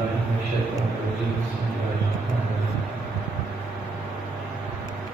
بالله من الشيطان الرجيم بسم الله الرحمن الرحيم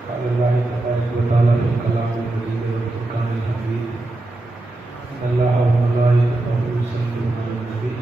قال الله تبارك وتعالى في الكلام المجيد والفرقان الحميد إن الله وملائكته يصلون على النبي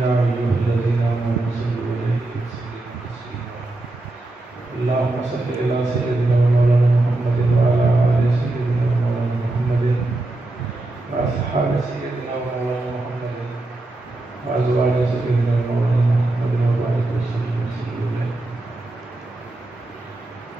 يا أيها الذين آمنوا صلوا عليه وسلموا تسليما اللهم صل على سيدنا ومولانا محمد وعلى آل سيدنا ومولانا محمد وأصحاب سيدنا ومولانا محمد وأزواج سيدنا ومولانا محمد وبارك وسلم عليه.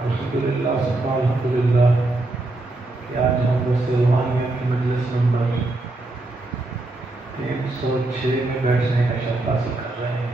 الحمدللہ ثم الحمدللہ کہ آج ہم دوست روحانیت کی مجلس نمبر 306 میں بیٹھنے کا شرف حاصل کر رہے ہیں.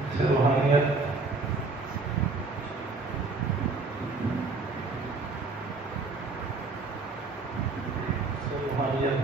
اس سے روحانیت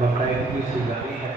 باقاعدگی سے جاری ہے.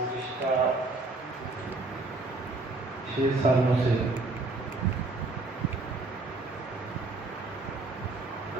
گزشتہ 6 سالوں سے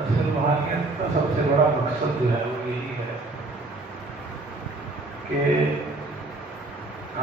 اصل روحانیت کا سب سے بڑا مقصد جو ہے وہ یہی ہے کہ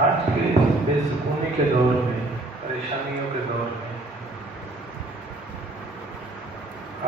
آج کے بے سکونی کے دور میں، پریشانیوں کے دور میں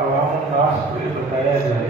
عوام الناس کو یہ بتایا جائے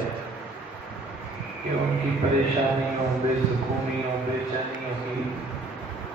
کہ ان کی پریشانیوں، بے سکونیوں، بے چینیوں کی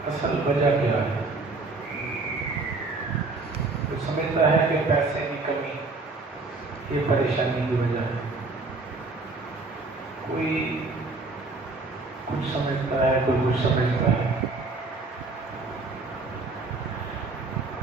اصل وجہ کیا ہے. وہ سمجھتا ہے کہ پیسے کی کمی یہ پریشانی کی وجہ ہے. کوئی کچھ سمجھتا ہے، کوئی کچھ سمجھتا ہے.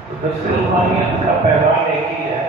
تو درس روحانیت کا پیغام ایک ہی ہے،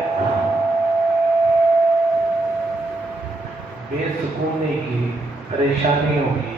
بے سکونی کی، پریشانیوں کی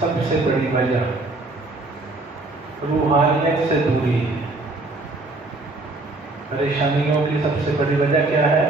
سب سے بڑی وجہ روحانیت سے دوری ہے. پریشانیوں کی سب سے بڑی وجہ کیا ہے؟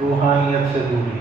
روحانیت سے دوری.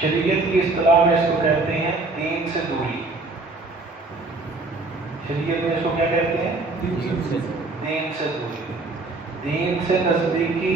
شریعت کی اصطلاح میں اس کو کہتے ہیں دین سے دوری. شریعت میں اس کو کیا کہتے ہیں؟ دین سے دوری. دین سے نزدیکی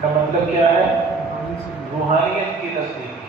کا مطلب کیا ہے؟ روحانیت کی نزدیکی.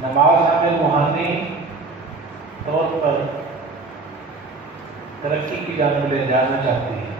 نماز ہمیں روحانی طور پر ترقی کی جانب لے جانا چاہتی ہے.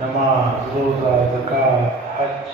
نماز، روزہ، زکوٰۃ، حج،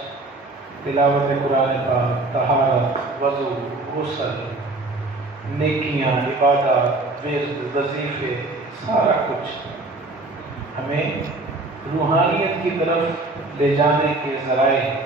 تلاوت قرآن پاک، طہارت، وضو، غسل، نیکیاں، عبادات، ورد، وظیفے، سارا کچھ ہمیں روحانیت کی طرف لے جانے کے ذرائع ہیں.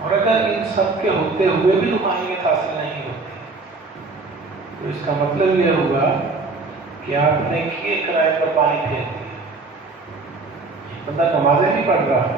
اور اگر ان سب کے ہوتے ہوئے بھی روحانیت حاصل نہیں ہوتی تو اس کا مطلب یہ ہوگا کہ آپ نے کیے کرائے پر پانی پھینک دیا. بندہ نمازیں بھی پڑھ رہا ہے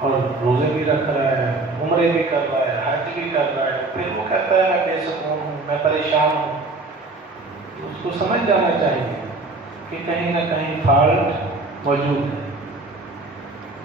اور روزے بھی رکھ رہا ہے، عمرے بھی کر رہا ہے، حج بھی کر رہا ہے، پھر وہ کہتا ہے میں بے سکون ہوں، میں پریشان ہوں. تو اس کو سمجھ جانا چاہیے کہ کہیں نہ کہیں فالٹ موجود ہے،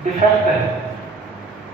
ڈیفیکٹ ہے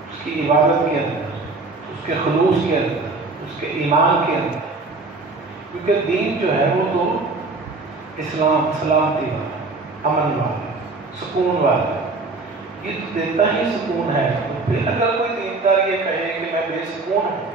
اس کی عبادت کے اندر، اس کے خلوص کے اندر، اس کے ایمان کے اندر. کیونکہ دین جو ہے وہ تو اسلام، سلامتی والا، امن والا، سکون والا، یہ تو دیتا ہی سکون ہے. تو پھر اگر کوئی دیندار یہ کہے کہ میں بے سکون ہوں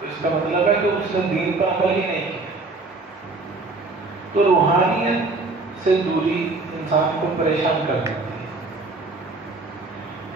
تو اس کا مطلب ہے کہ اس نے دین پر عمل ہی نہیں کیا. تو روحانیت سے دوری انسان کو پریشان کر دیتی ہے.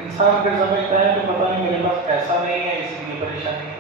انسان پھر سمجھتا ہے کہ پتہ نہیں میرے پاس پیسہ نہیں ہے اسی لیے پریشانی ہے.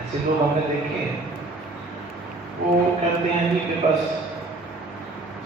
ایسے لوگ ہم نے دیکھے ہیں، وہ کہتے ہیں جی کہ بس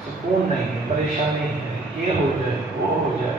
سکون نہیں ہے، پریشانی ہے، یہ ہو جائے، وہ ہو جائے،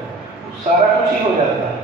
سارا کچھ ہی ہو جاتا ہے.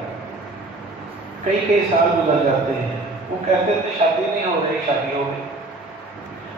کئی سال گزر جاتے ہیں. وہ کہتے تھے شادی نہیں ہو رہی، شادی ہو گئی.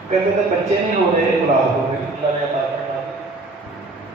کہتے تھے بچے نہیں ہو رہے، اولاد ہو گئی، اللہ نے عطا فرما دی.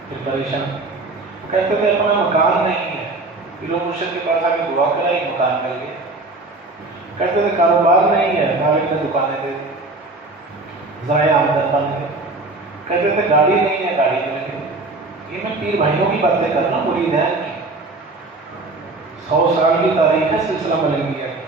پھر پریشان. وہ کہتے تھے اپنا مکان نہیں ہے، پھر وہ مرشد کے پاس آ کے دعا کرائی، مکان مل گیا. کہتے تھے کاروبار نہیں ہے، مالک نے دکانیں دے دی، ذرائع آمدن بن گئے. کہتے تھے گاڑی نہیں ہے، گاڑی مل گئی. یہ میں پیر بھائیوں کی باتیں کر رہا ہوں، مریدین کی. 100 سال کی تاریخ ہے سلسلہ ملنگیا کی.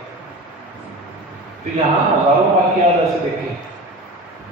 تو یہاں ہزاروں واقعات ایسے دیکھیں،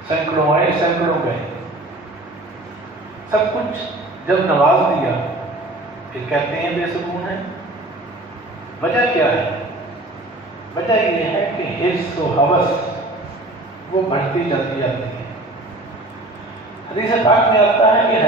سینکڑوں آئے، سینکڑوں گئے. سب کچھ جب نواز دیا پھر کہتے ہیں بے سکون ہے. وجہ کیا ہے؟ وجہ یہ ہے کہ حرص و ہوس وہ بڑھتی چلتی جاتی ہے۔ حدیث پاک میں آتا ہے کہ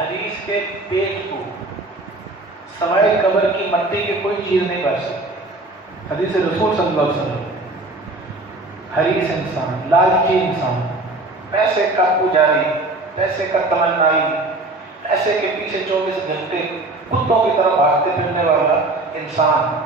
حریص کے پیٹ کو سوائے قبر کی مٹی کی کوئی چیز نہیں بچ سکتی۔ حدیث رسول صلی اللہ علیہ وسلم، حریص انسان، لالچی انسان، پیسے کا پجاری، پیسے کا تمنائی، پیسے کے پیچھے 24 گھنٹے کتوں کی طرح بھاگتے پھرنے والا انسان،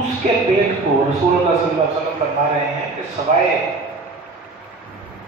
اس کے پیٹ کو رسول اللہ صلی اللہ علیہ وسلم فرما رہے ہیں کہ سوائے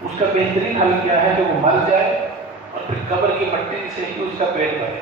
اس کا بہترین حل کیا ہے کہ وہ مر جائے اور پھر قبر کی مٹی سے ہی اس کا پیٹ بھرے۔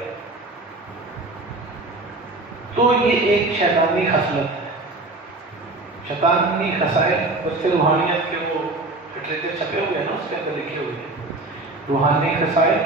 تو یہ ایک شیطانی خصلت ہے، شیطانی خصائل۔ اس کے روحانیت کے وہ لٹریچر چھپے ہوئے ہیں نا، اس کے اندر لکھے ہوئے ہیں روحانی خصائل،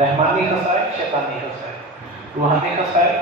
رحمانی خصائل، شیطانی خصائل، روحانی خصائل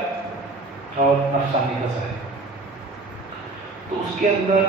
اور نفسانی خصائل۔ تو اس کے اندر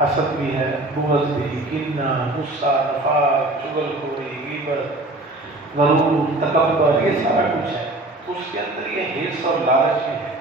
حسد بھی ہے، بغض بھی، کینہ، غصہ، نفاق، چغلخوری، غیبت، غرور، تکبر، یہ سارا کچھ ہے۔ تو اس کے اندر یہ حرص اور لالچ بھی ہے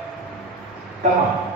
تمام۔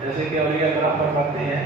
جیسے کہ اولیاء کرام فرماتے ہیں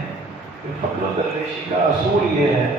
کہ فقر و درویشی کا اصول یہ ہے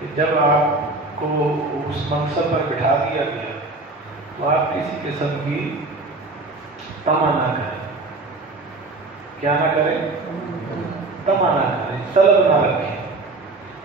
کہ جب آپ کو اس منصب پر بٹھا دیا گیا تو آپ کسی قسم کی طمع نہ کریں۔ کیا نہ کریں؟ طمع نہ کریں، طلب نہ رکھیں۔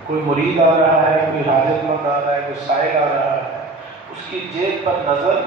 کوئی مرید آ رہا ہے، کوئی حاجت مند آ رہا ہے، کوئی سائل آ رہا ہے، اس کی جیب پر نظر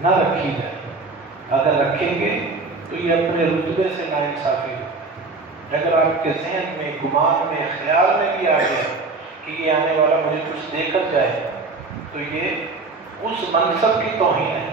نہ رکھی جائے۔ اگر رکھیں گے تو یہ اپنے رتبے سے ناانصافی ہو۔ اگر آپ کے ذہن میں، گمان میں، خیال میں بھی آ گیا کہ یہ آنے والا مجھے کچھ دے کر جائے تو یہ اس منصب کی توہین ہے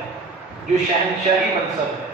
جو شہنشاہی منصب ہے۔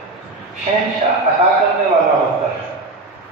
شہنشاہ عطا کرنے والا ہوتا ہے،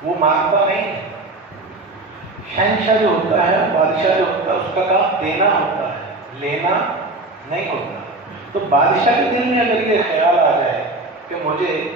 وہ مانگتا نہیں ہے۔ شہنشاہ جو ہوتا ہے، بادشاہ جو ہوتا ہے، اس کا کام دینا ہوتا ہے، لینا نہیں ہوتا۔ تو بادشاہ کے دل میں اگر یہ خیال آ جائے کہ مجھے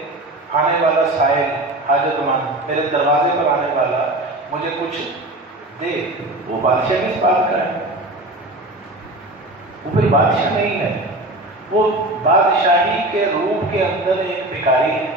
آنے والا سائل، حاجت مند، میرے دروازے پر آنے والا مجھے کچھ دے، وہ بادشاہ کس بات کا ہے؟ وہ کوئی بادشاہ نہیں ہے، وہ بادشاہی کے روپ کے اندر ایک بھکاری ہے۔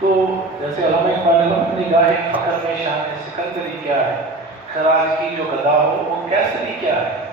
تو جیسے علامہ اقبال نے اپنی گاہ فخر میں شان سکندری کیا ہے، خراج کی جو گدا ہو وہ کیسری کیا ہے۔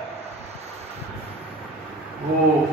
وہ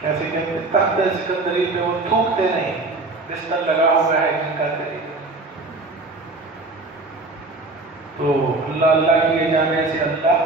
کیسے کہتے ہیں، تخت سکندری پہ وہ تھوکتے نہیں، بستر لگا ہوا ہے جن کا طریقہ۔ تو اللہ اللہ کیے جانے سے اللہ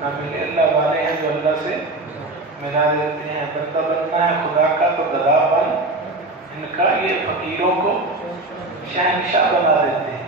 نہ ملے، اللہ والے ہیں جو اللہ سے ملا دیتے ہیں۔ بندہ بننا ہے خدا کا تو گدا بن ان کا، یہ فقیروں کو شہنشاہ بنا دیتے ہیں۔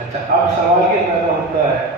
اچھا، اب سوال یہ پیدا ہوتا ہے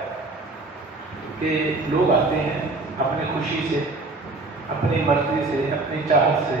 کہ لوگ آتے ہیں اپنی خوشی سے، اپنی مرضی سے، اپنی چاہت سے،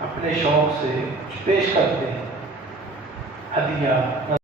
اپنے شوق سے کچھ پیش کرتے ہیں، ہدیہ